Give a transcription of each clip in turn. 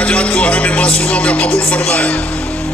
احتجاجات کو حرم معصومہ میں قبول فرمائے۔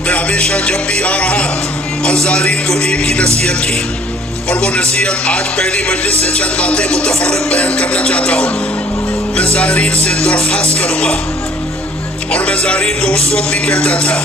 میں ہمیشہ جب بھی آ رہا اور زائرین کو ایک ہی نصیحت کی، اور وہ نصیحت آج پہلی مجلس سے چند باتیں متفرق بیان کرنا چاہتا ہوں۔ میں زائرین سے درخواست کروں گا، اور میں زائرین کو اس وقت بھی کہتا تھا،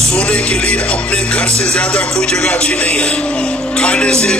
سونے کے لیے اپنے گھر سے زیادہ کوئی جگہ اچھی نہیں ہے، کھانے سے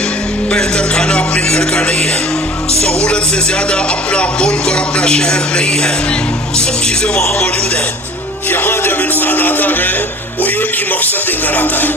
بہتر کھانا اپنے گھر کا نہیں ہے، سہولت سے زیادہ اپنا ملک اور اپنا شہر نہیں ہے، سب چیزیں وہاں موجود ہیں۔ یہاں جب انسان آتا ہے وہ ایک ہی مقصد لے کر آتا ہے،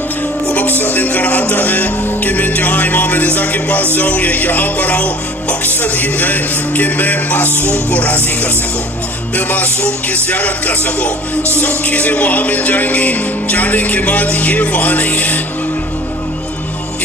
وہ مقصد لے کر آتا ہے کہ میں جہاں امام رضا کے پاس جاؤں یا یہاں پر آؤں، مقصد یہ ہے کہ میں معصوم کو راضی کر سکوں، میں معصوم کی زیارت کر سکوں۔ سب چیزیں وہاں مل جائیں گی، جانے کے بعد یہ وہاں نہیں ہے۔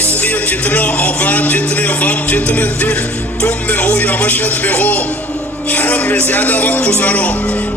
اس لیے جتنا اوقات، جتنے وقت، جتنے دن تم میں ہو یا مشہد میں ہو، حرم میں زیادہ وقت گزارو،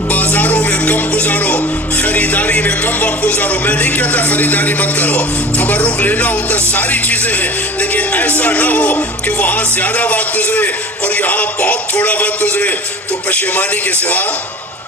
بازاروں میں کم گزارو، خریداری میں کم وقت گزارو۔ میں نہیں کہتا خریداری مت کرو، تبرک لینا ہوتا، ساری چیزیں ہیں، لیکن ایسا نہ ہو کہ وہاں زیادہ وقت گزرے اور یہاں بہت تھوڑا وقت گزرے تو پشیمانی کے سوا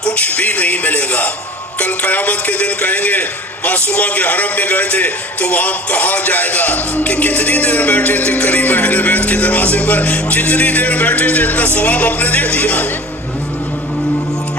کچھ بھی نہیں ملے گا۔ کل قیامت کے دن کہیں گے معصومہ کے حرم میں گئے تھے تو وہاں کہا جائے گا کہ کتنی دیر بیٹھے تھے کریم اہل بیت کے دروازے پر، جتنی دیر بیٹھے تھے اتنا ثواب آپ نے دے دیا۔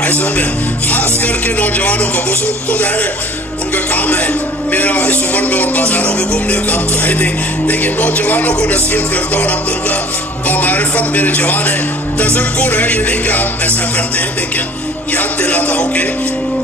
ایسا میں خاص کر کے نوجوانوں کا، بزرگ تو ظاہر ہے ان کا کام ہے، میرا اس عمر میں اور بازاروں میں گھومنے کا کام تو ہے نہیں، لیکن نوجوانوں کو نصیحت کرتا ہوں، الحمدللہ بامعرفت میرے جوان ہیں، تذکر ہے، یہ نہیں کہ آپ ایسا کرتے ہیں، لیکن یاد دلاتا ہوں کہ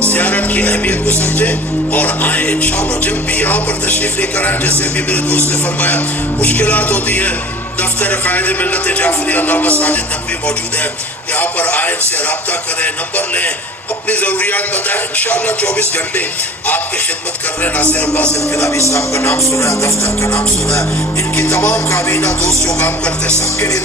زیارت کی اہمیت کو سمجھیں اور آئیں انشاءاللہ۔ جب بھی یہاں پر تشریف لے کر آئیں، جیسے بھی میرے دوست نے فرمایا، مشکلات ہوتی ہیں، دفتر قائد ملت جعفری علامہ ساجد نقوی موجود ہے، یہاں پر آئیں، ان سے رابطہ کریں، نمبر لیں، اپنی ضروریات بتائیں، انشاءاللہ 24 گھنٹے آپ کی خدمت کر رہے ہیں۔ ناصر عباس انقلابی صاحب کا نام سنا ہے، دفتر کا نام سنا ہے، ان کی تمام کابینہ دوست جو کام کرتے ہیں، سب کے لیے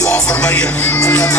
دعا فرمائیے۔ اللہ